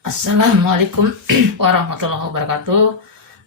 Assalamualaikum warahmatullahi wabarakatuh.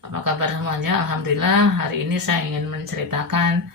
Apa kabar semuanya? Alhamdulillah, hari ini saya ingin menceritakan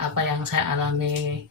apa yang saya alami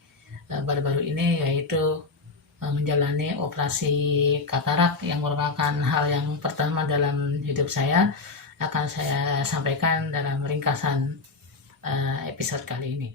baru-baru ini, yaitu menjalani operasi katarak yang merupakan hal yang pertama dalam hidup saya. Akan saya sampaikan dalam ringkasan episode kali ini.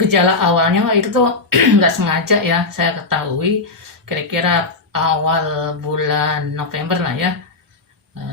Gejala awalnya itu tuh nggak sengaja ya saya ketahui kira-kira awal bulan November lah ya.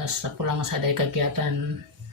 Sepulang saya dari kegiatan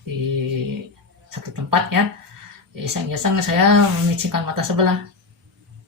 di satu tempat ya, iseng-iseng saya memicingkan mata sebelah,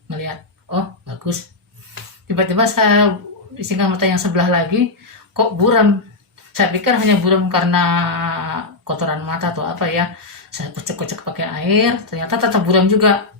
melihat, oh bagus, tiba-tiba saya isingkan mata yang sebelah lagi, kok buram. Saya pikir hanya buram karena kotoran mata atau apa ya. Saya kocek-kocek pakai air, ternyata tetap buram juga.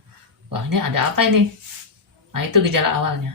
Wah, ini ada apa ini? Nah, itu gejala awalnya.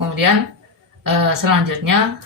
Kemudian selanjutnya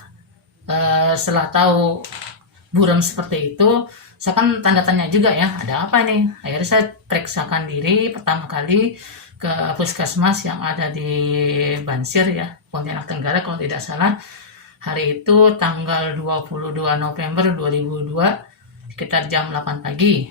setelah tahu buram seperti itu, saya kan tanda tanya juga ya, ada apa nih? Akhirnya saya periksakan diri pertama kali ke puskesmas yang ada di Bansir ya, Pontianak Tenggara kalau tidak salah. Hari itu tanggal 22 November 2002 sekitar jam 8 pagi.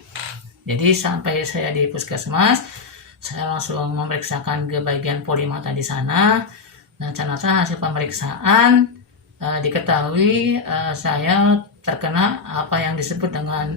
Jadi sampai saya di puskesmas, saya langsung memeriksakan ke bagian poli mata di sana. Nah, ternyata hasil pemeriksaan diketahui saya terkena apa yang disebut dengan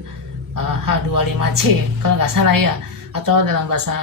H25C, kalau nggak salah ya, atau dalam bahasa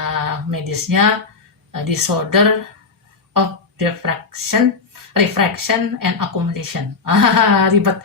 medisnya disorder of refraction and accumulation. Ribet.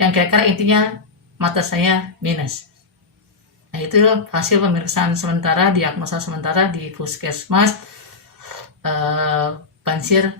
Yang kira-kira intinya mata saya minus. Nah, itu hasil pemeriksaan sementara, diagnosa sementara di puskesmas Bansir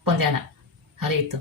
Pontianak hari itu.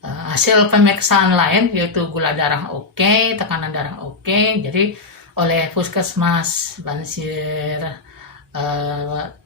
Hasil pemeriksaan lain yaitu gula darah oke, tekanan darah oke. Jadi oleh puskesmas Bansir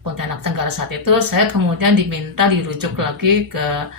Pontianak Tenggara saat itu, saya kemudian diminta dirujuk lagi ke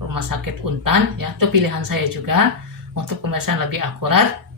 rumah sakit Untan ya. Itu pilihan saya juga untuk pemeriksaan lebih akurat.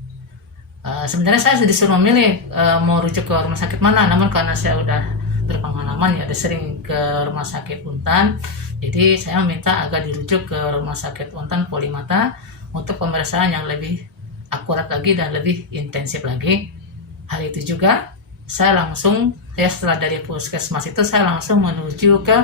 Sebenarnya saya sudah disuruh memilih mau rujuk ke rumah sakit mana, namun karena saya udah berpengalaman ya, udah sering ke rumah sakit Untan, jadi saya meminta agar dirujuk ke rumah sakit Untan Polimata untuk pemeriksaan yang lebih akurat lagi dan lebih intensif lagi. Hari itu juga saya langsung ya, setelah dari puskesmas itu saya langsung menuju ke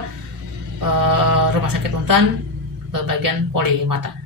rumah sakit Untan ke bagian Polimata.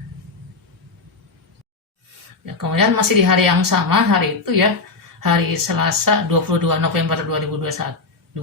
Ya, kemudian masih di hari yang sama, hari itu ya, hari Selasa 22 November 2022,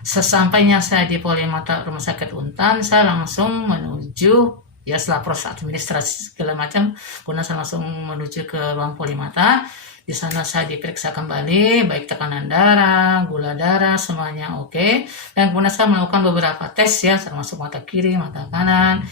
sesampainya saya di Polimata Rumah Sakit Untan, saya langsung menuju, ya setelah proses administrasi segala macam, kemudian saya langsung menuju ke ruang Polimata. Di sana saya diperiksa kembali, baik tekanan darah, gula darah, semuanya oke. Dan kemudian saya melakukan beberapa tes ya, termasuk mata kiri, mata kanan.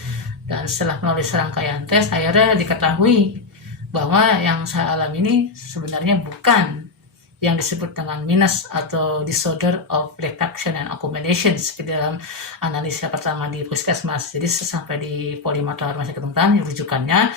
Dan setelah melalui serangkaian tes, akhirnya diketahui bahwa yang saya alami ini sebenarnya bukan yang disebut dengan minus atau disorder of refraction and accumulation seperti dalam analisa pertama di puskesmas. Jadi sesampai di Polimata Rumah Sakit Untan, rujukannya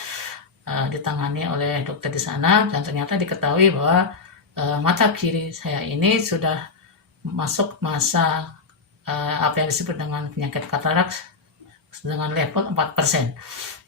ditangani oleh dokter di sana, dan ternyata diketahui bahwa mata kiri saya ini sudah masuk masa apa yang disebut dengan penyakit katarak dengan level 4%.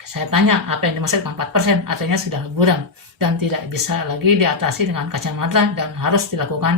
Saya tanya apa yang dimaksud dengan 4%, artinya sudah buram dan tidak bisa lagi diatasi dengan kacamata dan harus dilakukan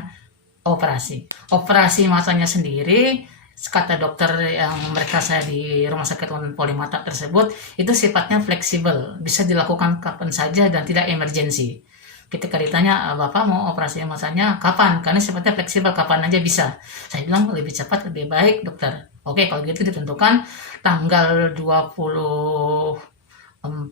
operasi. Operasi matanya sendiri, kata dokter yang mereka saya di rumah sakit Polimata tersebut, itu sifatnya fleksibel, bisa dilakukan kapan saja dan tidak emergensi. Ketika ditanya, Bapak mau operasi matanya kapan? Karena sifatnya fleksibel, kapan aja bisa. Saya bilang lebih cepat lebih baik dokter. Oke, kalau gitu ditentukan tanggal 24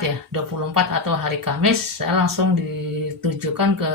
ya, 24 atau hari Kamis, saya langsung ditujukan ke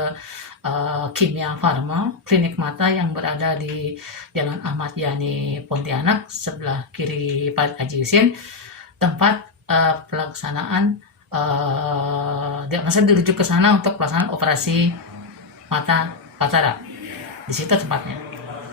Kimia Farma, klinik mata yang berada di Jalan Ahmad Yani Pontianak, sebelah kiri Pak Haji Husin, tempat pelaksanaan maksudnya dirujuk ke sana untuk pelaksanaan operasi mata katarak. Di situ tempatnya.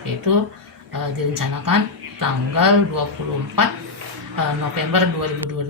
Itu direncanakan tanggal 24 November 2022,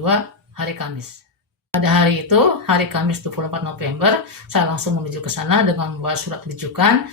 hari Kamis. Pada hari itu, hari Kamis 24 November, saya langsung menuju ke sana dengan membawa surat rujukan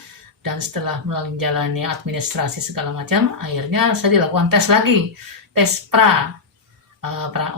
Dan setelah menjalani administrasi segala macam, akhirnya saya dilakukan tes lagi, tes pra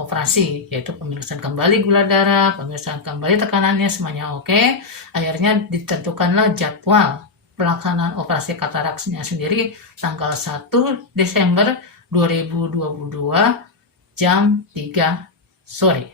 operasi, yaitu pemeriksaan kembali gula darah, pemeriksaan kembali tekanannya, semuanya oke. Akhirnya ditentukanlah jadwal pelaksanaan operasi kataraksnya sendiri tanggal 1 Desember 2022 jam 3 sore.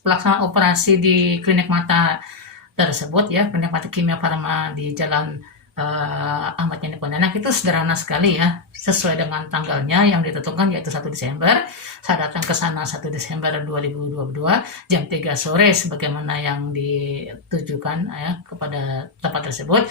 Pelaksanaan operasi di klinik mata tersebut ya, klinik mata Kimia Farma di Jalan Ahmad Yani Pontianak itu sederhana sekali ya, sesuai dengan tanggalnya yang ditentukan yaitu 1 Desember. Saya datang ke sana 1 Desember 2022 jam 3 sore sebagaimana yang ditujukan ya kepada tempat tersebut.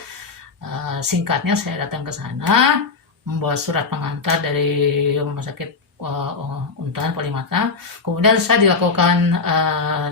Singkatnya saya datang ke sana membawa surat pengantar dari rumah sakit Untan Polimata. Kemudian saya dilakukan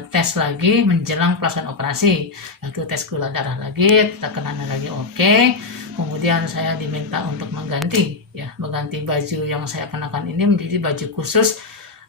tes lagi menjelang pelaksanaan operasi, yaitu tes gula darah lagi, tekanannya lagi oke. Kemudian saya diminta untuk mengganti baju yang saya kenakan ini menjadi baju khusus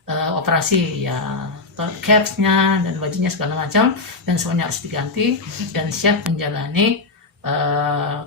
operasi ya, capsnya dan bajunya segala macam, dan semuanya harus diganti dan siap menjalani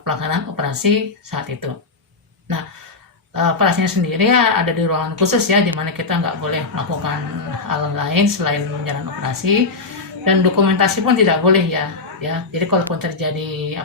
pelaksanaan operasi saat itu. Nah, operasinya sendiri ya ada di ruangan khusus ya, dimana kita nggak boleh melakukan hal lain selain menjalani operasi, dan dokumentasi pun tidak boleh ya. Jadi kalaupun terjadi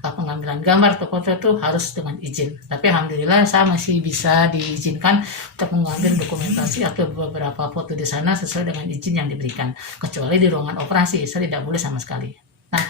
pengambilan gambar atau foto itu harus dengan izin. Tapi alhamdulillah saya masih bisa diizinkan untuk mengambil dokumentasi atau beberapa foto di sana sesuai dengan izin yang diberikan. Kecuali di ruangan operasi saya tidak boleh sama sekali. Nah,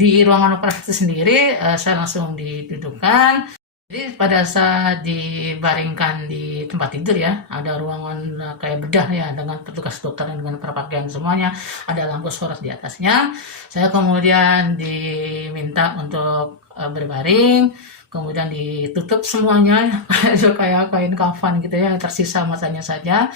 di ruangan operasi itu sendiri saya langsung didudukkan. Jadi pada saat dibaringkan di tempat tidur ya, ada ruangan kayak bedah ya dengan petugas dokter dan dengan berpakaian semuanya, ada lampu sorot di atasnya. Saya kemudian diminta untuk berbaring, kemudian ditutup semuanya kayak kain kafan gitu ya, tersisa matanya saja.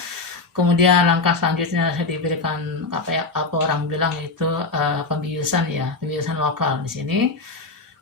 Kemudian langkah selanjutnya saya diberikan apa orang bilang itu pembiusan lokal di sini.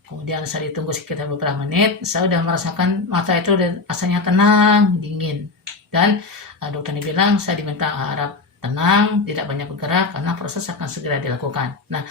Kemudian saya ditunggu sekitar beberapa menit, saya sudah merasakan mata itu rasanya tenang, dingin. Dan dokternya bilang saya diminta harap tenang, tidak banyak bergerak karena proses akan segera dilakukan. Nah,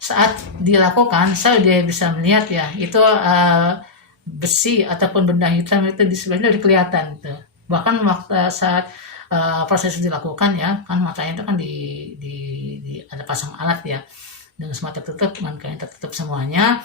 saat dilakukan saya sudah bisa melihat ya, itu besi ataupun benda hitam itu di sebelahnya sudah kelihatan. Gitu. Bahkan waktu saat proses dilakukan ya, kan matanya itu kan ada pasang alat ya, dengan semua tertutup, matanya tertutup semuanya.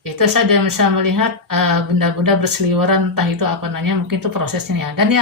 Itu saya sudah bisa melihat benda-benda berseliweran, entah itu apa namanya, mungkin itu prosesnya ya. Dan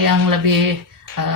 yang lebih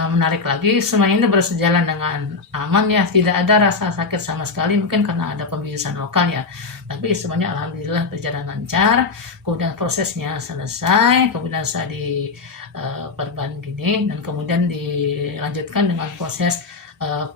menarik lagi, semuanya ini berjalan dengan aman ya, tidak ada rasa sakit sama sekali, mungkin karena ada pembiusan lokal ya. Tapi semuanya alhamdulillah berjalan lancar. Kemudian prosesnya selesai, kemudian saya diperban gini, dan kemudian dilanjutkan dengan proses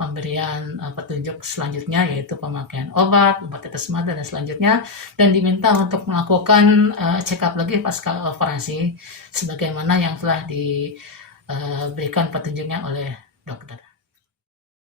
pemberian petunjuk selanjutnya, yaitu pemakaian obat tetes mata dan selanjutnya, dan diminta untuk melakukan check up lagi pasca operasi sebagaimana yang telah diberikan petunjuknya oleh dokter.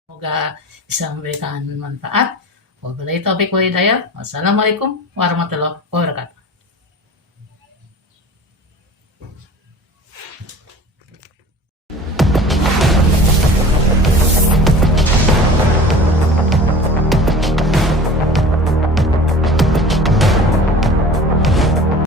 Semoga bisa memberikan manfaat. Wabillahi taufiq wal hidayah. Wassalamualaikum warahmatullahi wabarakatuh.